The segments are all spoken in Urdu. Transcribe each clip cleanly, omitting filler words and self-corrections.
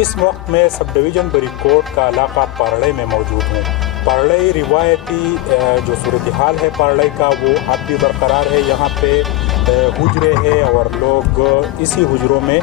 ابھی اس وقت میں سب ڈویژن بریکوٹ کا علاقہ پارڑئی میں موجود ہوں. پارڑئی روایتی جو صورتحال ہے پارڑئی کا وہ اب بھی برقرار ہے. یہاں پہ حجرے ہیں اور لوگ اسی حجروں میں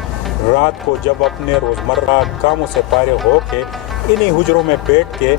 رات کو جب اپنے روزمرہ کاموں سے فارغ ہو کے انہی حجروں میں بیٹھ کے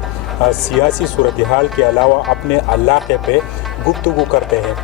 سیاسی صورتحال کے علاوہ اپنے علاقے پہ گفتگو کرتے ہیں.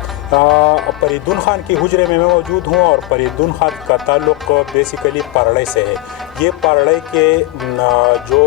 فریدون خان کی حجرے میں موجود ہوں اور فریدون خان کا تعلق بیسیکلی پارڑئی سے ہے. یہ پارڑئی کے جو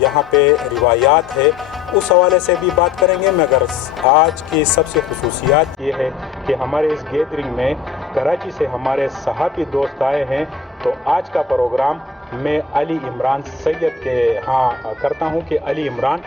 یہاں پہ روایات ہے اس حوالے سے بھی بات کریں گے، مگر آج کی سب سے خصوصیات یہ ہے کہ ہمارے اس گیدرنگ میں کراچی سے ہمارے صحافی دوست آئے ہیں. تو آج کا پروگرام میں علی عمران سید کے ہاں کرتا ہوں کہ علی عمران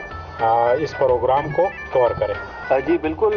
اس پروگرام کو کور کریں. جی بالکل،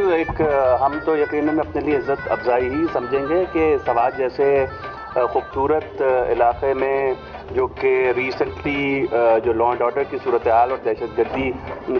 ہم تو یقیناً اپنے لیے عزت افزائی ہی سمجھیں گے کہ سوات جیسے خوبصورت علاقے میں جو کہ ریسنٹلی جو لا اینڈ آرڈر کی صورتحال اور دہشت گردی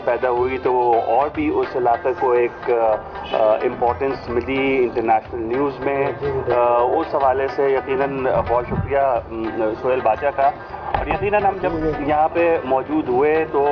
پیدا ہوئی تو وہ اور بھی اس علاقے کو ایک امپورٹنس ملی انٹرنیشنل نیوز میں. اس حوالے سے یقیناً بہت شکریہ سہیل باچا کا. اور یقیناً ہم جب یہاں پہ موجود ہوئے تو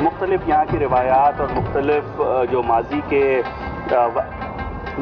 مختلف یہاں کی روایات اور مختلف جو ماضی کے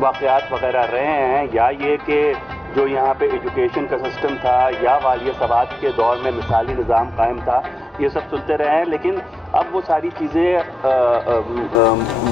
واقعات وغیرہ رہے ہیں، یا یہ کہ جو یہاں پہ ایجوکیشن کا سسٹم تھا یا والیہ سوات کے دور میں مثالی نظام قائم تھا، یہ سب سنتے رہے ہیں. لیکن اب وہ ساری چیزیں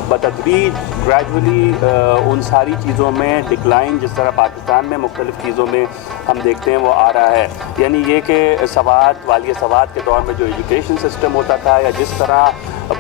بتدریج گریجولی ان ساری چیزوں میں ڈکلائن جس طرح پاکستان میں مختلف چیزوں میں ہم دیکھتے ہیں وہ آ رہا ہے. یعنی یہ کہ سوات والیہ سوات کے دور میں جو ایجوکیشن سسٹم ہوتا تھا یا جس طرح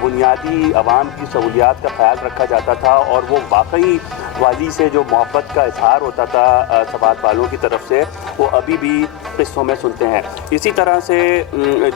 بنیادی عوام کی سہولیات کا خیال رکھا جاتا تھا اور وہ واقعی والی سے جو محبت کا اظہار ہوتا تھا سوات والوں کی طرف سے، وہ ابھی بھی قصوں میں سنتے ہیں. اسی طرح سے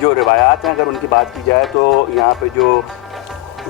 جو روایات ہیں اگر ان کی بات کی جائے تو یہاں پہ جو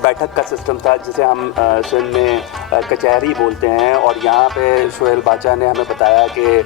بیٹھک کا سسٹم تھا جسے ہم سندھ میں کچہری بولتے ہیں، اور یہاں پہ سہیل باچا نے ہمیں بتایا کہ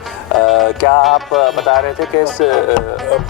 کیا آپ بتا رہے تھے کہ اس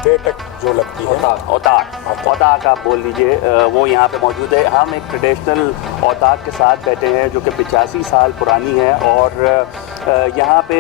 بیٹھک جو لگتی ہے اوتاق آپ بول لیجئے، وہ یہاں پہ موجود ہے. ہم ایک ٹریڈیشنل اوتاق کے ساتھ بیٹھے ہیں جو کہ 85 سال پرانی ہے، اور یہاں پہ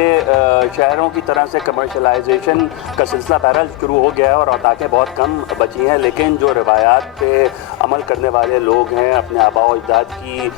شہروں کی طرح سے کمرشلائزیشن کا سلسلہ بہرحال شروع ہو گیا ہے اور اوتاقیں بہت کم بچی ہیں، لیکن جو روایات پہ عمل کرنے والے لوگ ہیں اپنے آباء و اجداد کی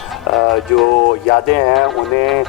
جو یادیں ہیں انہیں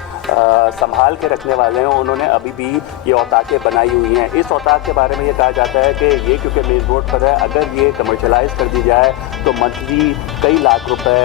سنبھال کے رکھنے والے ہیں، انہوں نے ابھی بھی یہ اوتاقیں بنائی ہوئی ہیں. اس اوتاق کے بارے میں یہ کہا جاتا ہے کہ یہ کیونکہ مین روڈ پر ہے، اگر یہ کمرشلائز کر دی جائے تو منتھلی کئی لاکھ روپے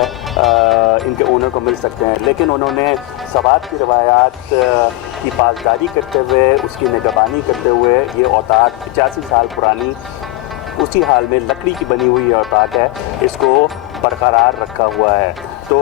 ان کے اونر کو مل سکتے ہیں. لیکن انہوں نے سوات کی روایات کی پاسداری کرتے ہوئے، اس کی نگہبانی کرتے ہوئے یہ اوتاق 85 سال پرانی اسی حال میں لکڑی کی بنی ہوئی اوتاق ہے، اس کو برقرار رکھا ہوا ہے. تو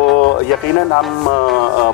یقیناً ہم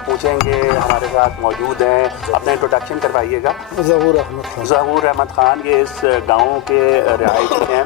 پوچھیں گے، ہمارے ساتھ موجود ہیں، اپنا انٹروڈکشن کروائیے گا. ظہور احمد خان یہ اس گاؤں کے رہائشی ہیں.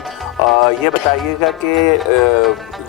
یہ بتائیے گا کہ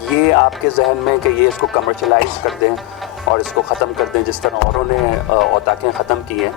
یہ آپ کے ذہن میں کہ یہ اس کو کمرشلائز کر دیں اور اس کو ختم کر دیں جس طرح اوروں نے اوتاقیں ختم کی ہیں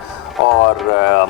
اور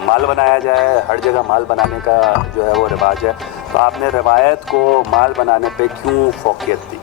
مال بنایا جائے، ہر جگہ مال بنانے کا جو ہے وہ رواج ہے، تو آپ نے روایت کو مال بنانے پہ کیوں فوقیت دی؟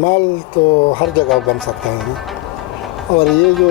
مال تو ہر جگہ بن سکتا ہے، اور یہ جو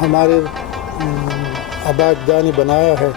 ہمارے آباء اجداد نے بنایا ہے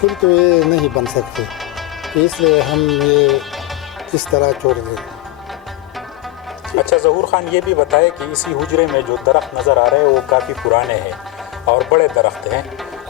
پھر تو یہ نہیں بن سکتے، اس لیے ہم یہ اس طرح چھوڑ دیں. اچھا ظہور خان یہ بھی بتائے کہ اسی حجرے میں جو درخت نظر آ رہے ہیں وہ کافی پرانے ہیں اور بڑے درخت ہیں،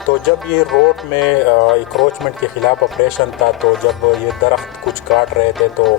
تو جب یہ روڈ میں انکروچمنٹ کے خلاف آپریشن تھا تو جب یہ درخت کچھ کاٹ رہے تھے تو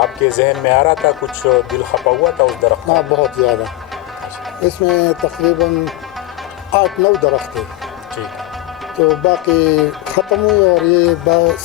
آپ کے ذہن میں آ رہا تھا، کچھ دل خفا ہوا تھا اس درخت؟ ہاں بہت زیادہ. اس میں تقریباً 8-9 درخت تھے، تو باقی ختم ہوئے اور یہ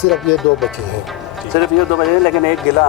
صرف یہ 2 بچے ہیں. صرف یہ 2 بجے. لیکن ایک گلہ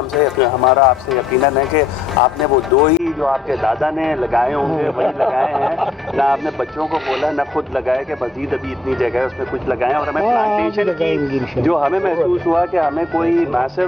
ہمارا آپ سے یقیناً ہے کہ آپ نے وہ 2 ہی جو آپ کے دادا نے لگائے ہوں گے وہی لگائے ہیں، نہ آپ نے بچوں کو بولا نہ خود لگائے کہ مزید ابھی اتنی جگہ ہے اس میں کچھ لگائیں. اور ہمیں پلانٹیشن کی جو ہمیں محسوس ہوا کہ ہمیں کوئی میسو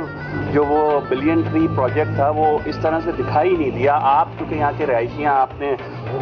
جو وہ بلین ٹری پروجیکٹ تھا وہ اس طرح سے دکھائی نہیں دیا. آپ کیونکہ یہاں کے رہائشیاں،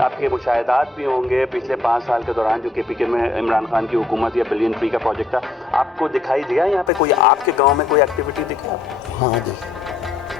آپ کے مشاہدات بھی ہوں گے پچھلے 5 سال کے دوران جو KPK میں عمران خان کی حکومت یا بلین ٹری کا پروجیکٹ تھا، آپ کو دکھائی دیا یہاں پہ کوئی آپ کے گاؤں میں کوئی ایکٹیویٹی دکھی آپ کو؟ ہاں جی.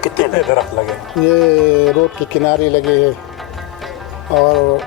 کتنے درخت لگے؟ یہ روڈ کے کنارے لگے ہیں اور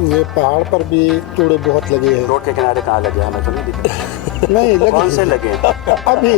یہ پہاڑ پر بھی توڑے بہت لگے ہیں. روڈ کے کنارے کہاں لگے ہمیں تو نہیں دکھتے. نہیں لگے. کون سے لگے؟ ابھی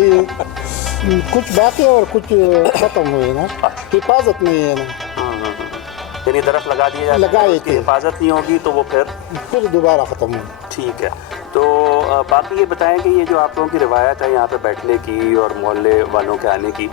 کچھ باقی اور کچھ ختم ہوئے نا. حفاظت نہیں ہے نا. یعنی درخت لگا دیے جاتے ہیں, لگائے اس کی حفاظت نہیں ہوگی تو وہ پھر دوبارہ ختم ہو. ٹھیک ہے. تو باقی یہ بتائیں کہ یہ جو آپ لوگوں کی روایت ہے یہاں پہ بیٹھنے کی اور محلے والوں کے آنے کی,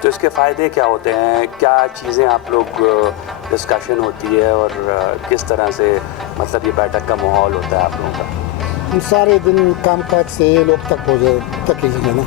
تو اس کے فائدے کیا ہوتے ہیں؟ کیا چیزیں آپ لوگ ڈسکشن ہوتی ہے اور کس طرح سے مطلب یہ بیٹھک کا ماحول ہوتا ہے آپ لوگوں کا؟ سارے دن کام کاج سے لوگ تک ہو جائے تک ہی ہے نا.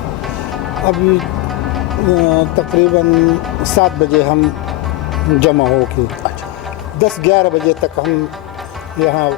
ابھی تقریباً 7 بجے ہم جمع ہو کے 10-11 بجے تک ہم یہاں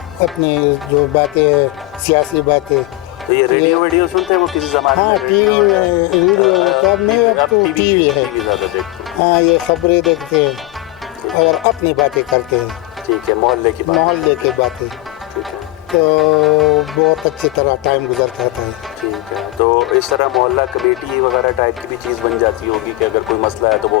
اپنے جو باتیں ہیں سیاسی باتیں. تو یہ ریڈیو ویڈیو سنتے ہیں وہ کسی زمانے ہاں میں؟ ٹی وی میں ریڈیو ہوتا ہے. اب نہیں, اب تو ٹی وی ہے. زیادہ دیکھتے ہیں. ہاں یہ خبریں دیکھتے ہیں اور اپنی باتیں کرتے ہیں. ٹھیک ہے. محلے کی بات. محلے کی باتیں. ٹھیک ہے. تو بہت اچھی طرح ٹائم گزرتا ہے. ٹھیک ہے. تو اس طرح محلہ کمیٹی وغیرہ ٹائپ کی بھی چیز بن جاتی ہوگی کہ اگر کوئی مسئلہ ہے تو وہ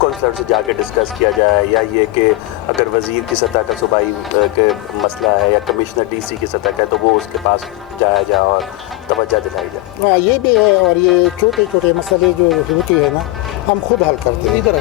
کونسلر سے جا کے ڈسکس کیا جائے, یا یہ کہ اگر وزیر کی سطح کا صوبائی کے مسئلہ ہے یا کمشنر ڈی سی کی سطح کا ہے تو وہ اس کے پاس جایا جائے اور توجہ دلائی جائے. ہاں یہ بھی ہے. اور یہ چھوٹے چھوٹے مسئلے جو ہوتی ہے نا ہم خود حل کرتے ہیں. ادھر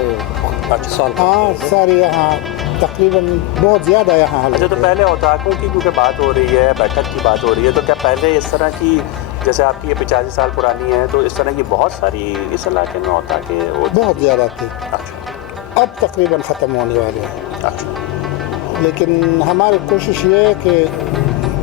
ہاں سارے یہاں تقریباً بہت زیادہ یہاں حل. اچھا, تو پہلے اوتاقوں کی کیونکہ بات ہو رہی ہے, بیٹھک کی بات ہو رہی ہے, تو کیا پہلے اس طرح کی, جیسے آپ کی یہ 85 سال پرانی ہے, تو اس طرح کی بہت ساری اس علاقے میں اوتاقیں بہت زیادہ تھی. اچھا. اب تقریباً ختم ہونے والے ہیں. اچھا. لیکن ہماری کوشش یہ ہے کہ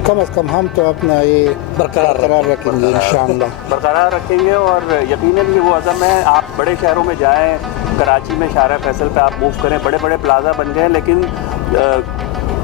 کم از کم ہم تو اپنا یہ برقرار رکھیں گے انشاءاللہ. برقرار رکھیں گے. اور یقیناً یہ وہ عزم ہے. آپ بڑے شہروں میں جائیں, کراچی میں شارع فیصل پہ آپ موو کریں, بڑے بڑے پلازا بن گئے, لیکن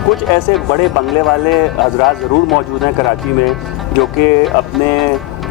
کچھ ایسے بڑے بنگلے والے حضرات ضرور موجود ہیں کراچی میں جو کہ اپنے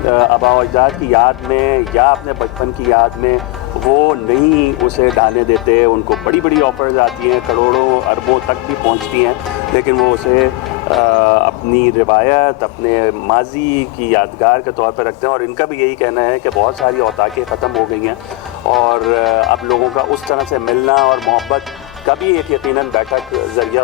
آباء و اجداد کی یاد میں یا اپنے بچپن کی یاد میں وہ نہیں اسے ڈھانے دیتے. ان کو بڑی بڑی آفرز آتی ہیں, کروڑوں اربوں تک بھی پہنچتی ہیں, لیکن وہ اسے اپنی روایت, اپنے ماضی کی یادگار کے طور پہ رکھتے ہیں. اور ان کا بھی یہی کہنا ہے کہ بہت ساری اوتاقیں ختم ہو گئی ہیں اور اب لوگوں کا اس طرح سے ملنا اور محبت کا بھی ایک یقیناً بیٹھک ذریعہ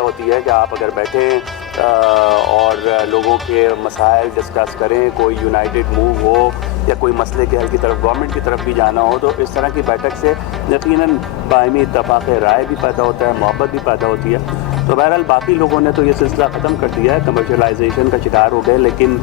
ہوتی ہے کہ آپ اگر بیٹھیں اور لوگوں کے مسائل ڈسکس کریں, کوئی یونائٹڈ موو ہو یا کوئی مسئلے کے حل کی طرف گورنمنٹ کی طرف بھی جانا ہو, تو اس طرح کی بیٹھک سے یقیناً باہمی اتفاق رائے بھی پیدا ہوتا ہے, محبت بھی پیدا ہوتی ہے. تو بہرحال باقی لوگوں نے تو یہ سلسلہ ختم کر دیا ہے, کمرشلائزیشن کا شکار ہو گئے, لیکن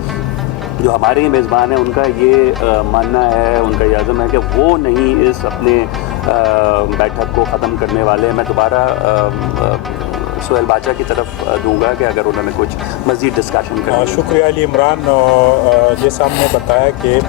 جو ہمارے ہی میزبان ہیں ان کا یہ ماننا ہے, ان کا یہ عزم ہے کہ وہ نہیں اس اپنے بیٹھک کو ختم کرنے والے. میں دوبارہ سہیل باچا کی طرف دوں گا کہ اگر انہوں نے کچھ مزید ڈسکشن کرنا. شکریہ علی عمران. جیسا ہم نے بتایا کہ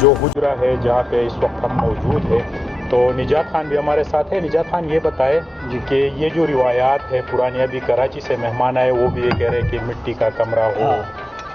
جو حجرہ ہے جہاں پہ اس وقت ہم موجود ہیں, تو نجات خان بھی ہمارے ساتھ ہے. نجات خان یہ بتائے کہ یہ جو روایات ہے پرانی, ابھی کراچی سے مہمان آئے وہ بھی یہ کہہ رہے کہ مٹی کا کمرہ ہو,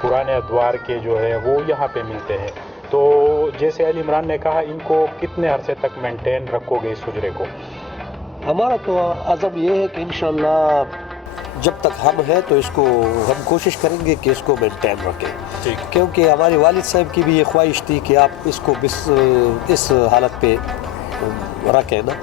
پرانے ادوار کے جو ہے وہ یہاں پہ ملتے ہیں, تو جیسے علی عمران نے کہا ان کو کتنے عرصے تک مینٹین رکھو گے اس حجرے کو؟ ہمارا تو عزم یہ ہے کہ انشاءاللہ جب تک ہم ہیں تو اس کو ہم کوشش کریں گے کہ اس کو مینٹین رکھیں, کیونکہ ہمارے والد صاحب کی بھی یہ خواہش تھی کہ آپ اس کو اس حالت پہ رکھیں نا.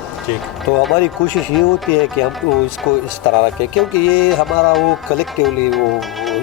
تو ہماری کوشش یہ ہوتی ہے کہ ہم اس کو اس طرح رکھیں, کیونکہ یہ ہمارا وہ کلیکٹیولی وہ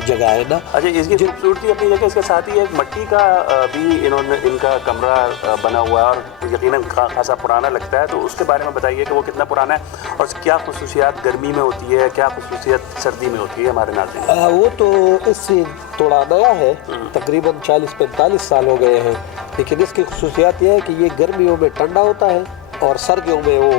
جگہ ہے نا. اچھا, اس کی خوبصورتی اپنی جگہ, اس کے ساتھ ہی ایک مٹی کا بھی ان کا کمرہ بنا ہوا ہے اور یقیناً خاصا پرانا لگتا ہے, تو اس کے بارے میں بتائیے کہ وہ کتنا پرانا ہے اور کیا خصوصیات گرمی میں ہوتی ہے, کیا خصوصیت سردی میں ہوتی ہے ہمارے ناظرین. وہ تو اس سے تھوڑا نیا ہے, تقریباً 40-45 سال ہو گئے ہیں, لیکن اس کی خصوصیات یہ ہے کہ یہ گرمیوں میں ٹھنڈا ہوتا ہے اور سردیوں میں وہ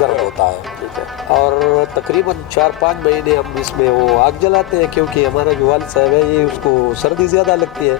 گرم ہوتا ہے. اور تقریباً 4-5 مہینے ہم اس میں وہ آگ جلاتے ہیں, کیونکہ ہمارا جو والد صاحب ہے یہ اس کو سردی زیادہ لگتی ہے,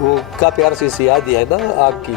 وہ کافی عرصے سے یاد ہے نا آگ کی.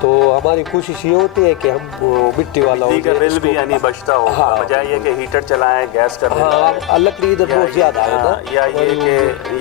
تو ہماری کوشش یہ ہوتی ہے کہ ہم مٹی والا بجلی کا بل بھی یعنی بچتا ہو, بجائے یہ کہ ہیٹر چلائیں, گیس کر ہاں لکڑی ادھر بہت زیادہ ہے نا, یا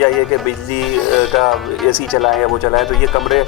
یہ کہ بجلی کا اے سی چلائیں یا وہ چلائیں, تو یہ کمرے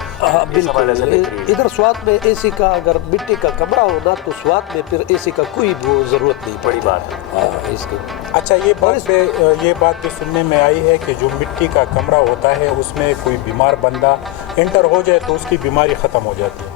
بالکل ادھر سوات میں اے سی کا اگر مٹی کا کمرہ ہونا تو سوات میں پھر اے سی کا کوئی ضرورت نہیں. بڑی بات ہے اس کی. اچھا, یہ بات بھی سننے میں آئی ہے کہ جو مٹی کا کمرہ ہوتا ہے اس میں کوئی بیمار بندہ انٹر ہو جائے تو اس کی بیماری ختم ہو جاتی ہے.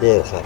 ډیر ښه.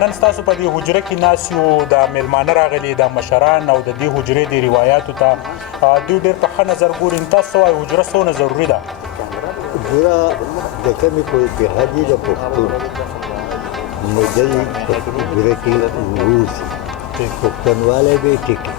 نن ستاسو په دې حجره کې ناست یو، د میلمانه راغلي، د مشران او د دې حجرې د روایاتو ته دوی ډېر په ښه نظر ګوري. تاسو وایئ حجره څومره ضروري ده؟ حجره د کومې په اتحاد دي د پښتون نو دی په حجره کې وروسي پښتونوالی به ټیکي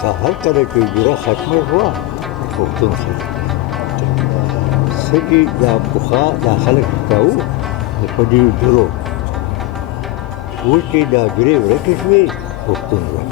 که هر کله چې حجره ختمه شوه پښتون شي څه چې دا پخوا دا خلک کوو په دې حجرو اوس چې دا حجرې ورکې شوې پښتون ورک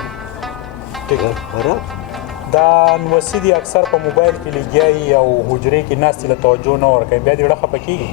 دا نوسي دي اکثر په موبایل کې لګیا وي او حجرې کې ناستې له توجه نه ورکوي، بیا دې زړه خفه کېږي؟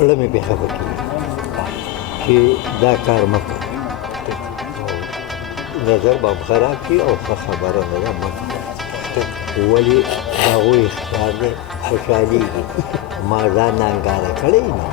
زړه مې بې خفه کېږي چې دا کار مه کوه، نظر به هم خراب کړي او ښه خبره نه ده مه کوه. ولې د هغوی اختیار دی خوشحالېږي ما ځان نه انګاره کړی نه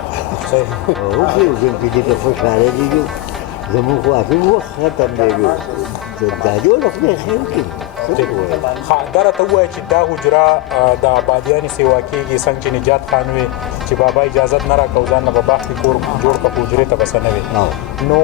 وګورم چې دې ته خوشحاله دي زموږ خو اخر وخت ختم دی دا جوړ خدای خیر کړي دا راته ووایه چې دا حجره د آبادیانې سیوا کېږي څنګه چې نجات خان وې چې بابا اجازت نه راکړه ځان نه به باغ کې کور جوړ کړه خو حجرې ته به څه نه وې نو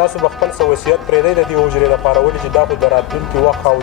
تاسو به خپل څه وصیت پرېږدئ د دې حجرې لپاره ولې چې دا خو د راتلونکي وخت او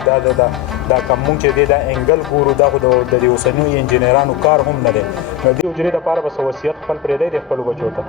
دا کوم مونږ چې دی دا انګل ګورو دا خو د دې اوسنیو انجینرانو کار هم نه دی نو دې حجرې لپاره به څه وصیت خپل پرېږدئ د خپلو بچو ته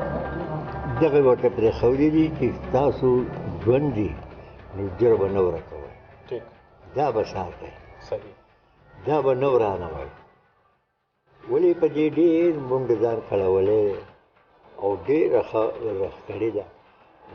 دغه ورته پرېښودي دي چې ستاسو ژوند دي نو جر به نه ورکوئ دا به ساتئ دا به نه ورانوئ ولې په دې ډېر مونږ ځان کړولی او ډېره ښه کړې ده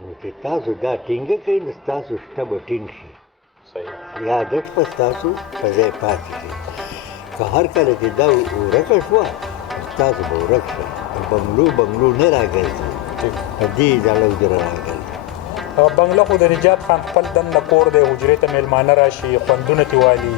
نو چې تاسو دا ټینګه کوئ نو ستاسو شته به ټینګ شي یادښت به ستاسو په ځای پاتې شي که هر کله چې دا ورکه شوه ستاسو به ورک شوه بنګلو نه راګرځي په دې زړه حجره راګرځي بنګله خو د نجات خان خپل دننه کور دی حجرې ته میلمانه راشي خوندونه ترې والي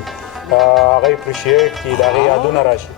هغه اپریشیټ کړي د هغې یادونه راشي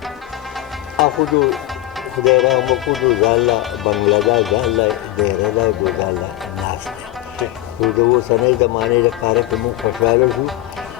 خو خدای رحم وکړو ځان له بنګله ده ځان له ډیره ده ځان له ناست دی خو د اوسنۍ زمانې لپاره که موږ خوشحاله شو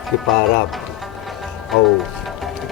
چې په آرام شو او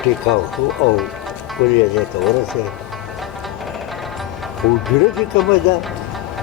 ټیکاو شو او ولې ځای ته ورسېد حجره چې کومه ده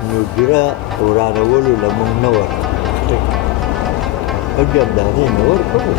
نو حجره ورانولو له موږ نه ورکړو جمدانې نه ورکړو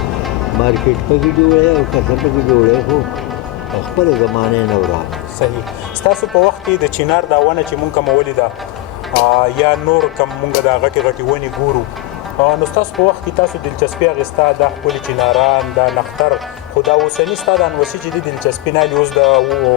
مارکیټ پکې جوړی او کسه پکې جوړی خو خپل زمانه نه ورانه صحیح ستاسو په وخت کې د چینار دا ونه چې مونږ کومه ولیده یا نور کوم مونږ دا غټې غټې ونې ګورو نو ستاسو په وخت کې تاسو دلچسپي اخیسته دا ښکلي چیناران دا نختر خو دا اوسني ستا د انوسي چې دي دلچسپي نه لې اوس د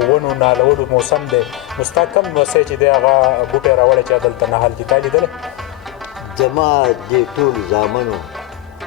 ونو نالولو موسم دی نو ستا کم نوسی چې دی هغه بوټی راوړی چې دلته نهال کې تا لیدلی زما دې ټولو زامنو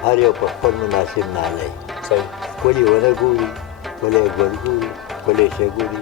هر یو په خپل مناسب نالی صحیح ښکلي ونه ګوري ښکلی ګل ګوري ښکلی شی ګوري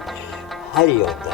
هر یو ته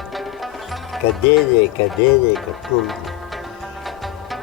که دی دی که ټول دی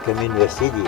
که مینوسي دي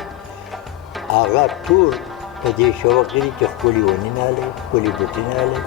هغه ټول په دې شوق لري چې ښکلي ونې نالئ ښکلي بوټي نالئ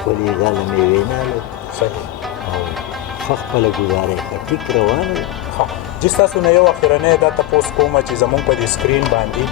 ښکلي غاله میوې نالئ صحیح او ښه خپله ګزاره یې ښه ټیک روانه ده جی ستاسو نه یو اخرنی دا تپوس کومه چې زمونږ په دې سکرین باندې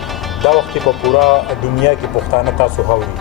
دا وخت په پوره دنیا کې پښتانه تاسو اوري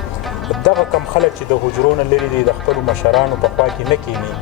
دغه کم خلک چې د حجرو نه لرې دي د خپلو مشرانو په خوا کې نه کښېني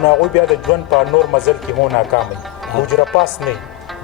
نو هغوی بیا د ژوند په نور مزل کې هو ناکام وي حجره پاس نه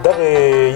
دغه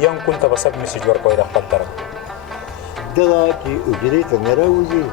ینګ کول ته به سب میسیج ورکوئ د خپل طرف دغه چې حجرې ته نه راوځي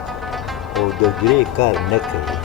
او د حجرې کار نه کوي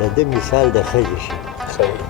د ده مثال د ښځې شي صحیح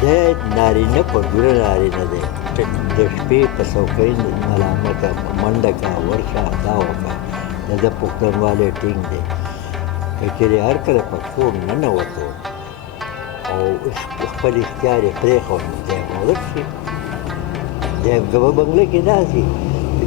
دی نارینه په ډوره نارینه دی د شپې په څوکۍ ملامته منډه کا ورشه دا وکړه د ده پښتونوالی ټینګ دی که چېرې هر کله په کور ننوتو او خپل اختیار یې پرېښود دی به ورک شي دی که په بنګله کې داسې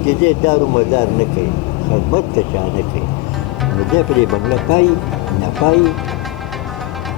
چې دی دارو مدار نه کوي خدمت ته چا نه کوي نو دی پرې بنګله پایي نه پایي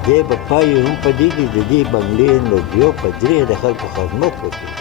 دی به پایي هم په دې کې د دې بنګلې نو یو په درې د خلکو خدمت وکړي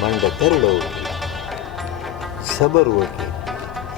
منډه ترړه وکړي صبر وکړي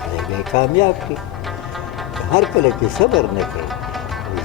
خدای به یې کامیاب کړي هر کله چې صبر نه کوي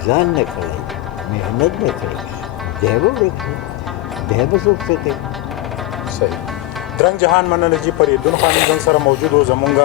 ځان نه کړی محنت نه کوي دی به ورک شي دی به څوک څه کوي صحیح درنګ جهان مننه جي فریدون خان زموږ سره موجود و زمونږ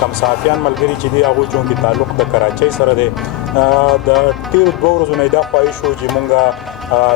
کم صحافیان ملګري چې دي هغوی چونکې تعلق د کراچۍ سره دی د تېرو 2 ورځو نه یې دا خواهش و چې مونږ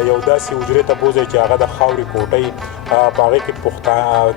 یو داسې حجرې ته بوځئ چې هغه د خاورې کوټۍ په هغې کې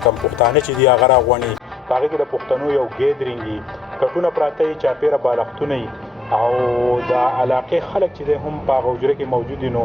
کم پښتانه چې دي هغه راغونډي په هغې کې د پښتنو یو ګیدرینګ وي کټونه پراته وي چاپېره بالښتونه وي او د علاقې خلک چې دی هم په هغه حجره کې موجود دي نو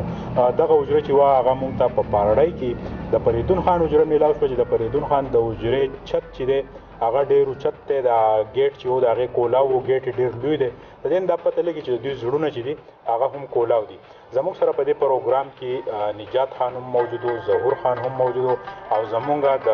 دغه حجره چې وه هغه مونږ ته په پارړۍ کې د فریدون خان حجره میلاو شوه چې د فریدون خان د حجرې چت چې دی هغه ډېر اوچت دی د ګیټ چې و د هغې کولاو و ګیټ یې ډېر لوی دی د دې نه دا پته لګي چې د دوی زړونه چې دي هغه هم کولاو دي زموږ سره په دې پروګرام کې نجات خان هم موجود و ظهور خان هم موجود و او زمونږ د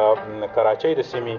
کراچۍ د سیمې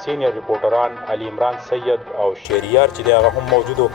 سینیر ریپورټران علي عمران سید او شهریار چې دی هغه هم موجود و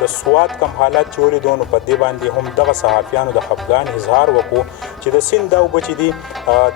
د سوات کم حالات چې ولیدو نو په دې باندې هم دغه صحافیانو د خفګان اظهار وکړو چې د سیند دا اوبه چې دي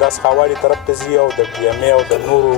دا سخاوالي طرف ته ځي او د ډي ام ای او د نورو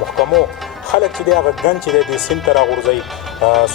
محکمو خلک چې دی هغه ګند چې دی د سیند ته راغورځوي.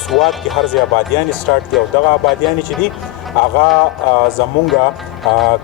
سوات کې هر ځای آبادیان سټارټ دي او دغه آبادیان چې دي هغه زمونږه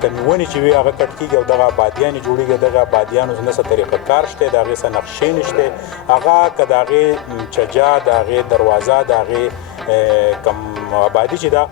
کمې ونې چې وي هغه کټ کېږي او دغه آبادیانې جوړېږي. دغه آبادیانو نه څه طریقه کار شته، د هغې څه نقشې نشته. هغه که د هغې چجا، د هغې دروازه، د هغې کم آبادي چې ده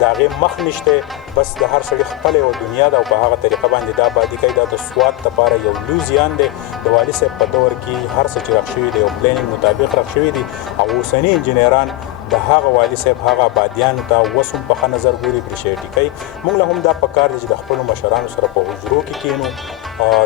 د هغې مخ نشته. بس د هر سړي خپله یوه دنیا ده او په هغه طریقه باندې دا آبادي کوي. دا د سوات لپاره یو لوی زیان دی. د والي صاحب په دور کې هر څه چې رخ شوي دی یو پلانینګ مطابق رخ شوي دي او اوسني انجینران د هغه والي صاحب هغه آبادیانو ته اوس هم په ښه نظر ګوري، اپریشیټ کوي. موږ له هم دا پکار دی چې د خپلو مشرانو سره په حجرو کې کینو،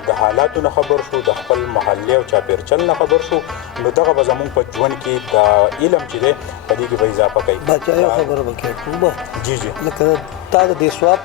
د حالاتو نه خبر شو، د خپل محلې او چاپېرچل نه خبر شو، نو دغه به زموږ په ژوند کې د علم چې دی په دې کې به اضافه کوي. باچا یو خبره به کوي جی جی لکه تا د دې سوات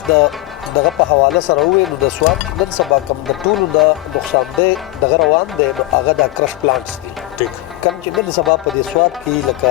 دغه په حواله سره ووایې نو د سوات نن سبا کوم د ټولو د نقصاندې دغه روان دی نو هغه د کرش پلانټس دي. ټیک کم چې نن سبا په دې سوات کې لکه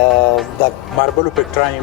د ماربلو فیکټرانې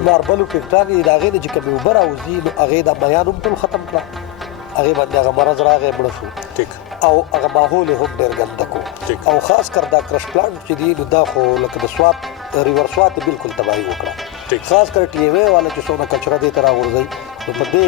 د هغې نه چې کومې اوبه راوځي نو هغې د میان هم ټول ختم کړه، هغې باندې هغه مرض راغی مړه شو. ټیک او هغه ماحول یې هم ډېر ګنده کو. او خاص کر دا کرش پلانټ چې دي نو دا خو لکه د سوات ریور سوات بالکل تباهي وکړه. خاص کر ټي وی والا چې څونه کچره دې ته راغورځوي نو په دې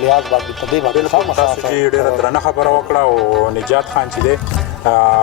لحاظ باندې په دې باندې خامخا تاسو چې ډېره درنه خبره وکړه او نجات خان چې دی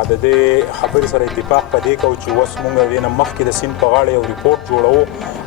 د دې خبرې سره اتفاق په دې کوو چې اوس موږ د دې نه مخکې د سیند په غاړه یو ریپورټ جوړوو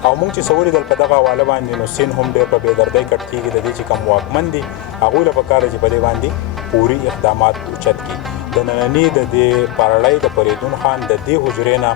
او موږ چې څه ولیدل په دغه حواله باندې نو سیند هم ډېر په بېدردۍ کټ کېږي. د دې چې کوم واکمن دي هغوی له پکار دی چې په دې باندې پوري اقدامات اوچت کړي. د ننني د دې پارړۍ د فریدون خان د دې حجرې نه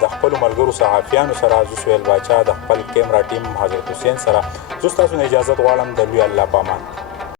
د خپلو ملګرو صحافیانو سره زه سهیل باچا د خپل کیمرا ټیم حضرت حسین سره زه ستاسو نه اجازت غواړم. د لوی الله په امان.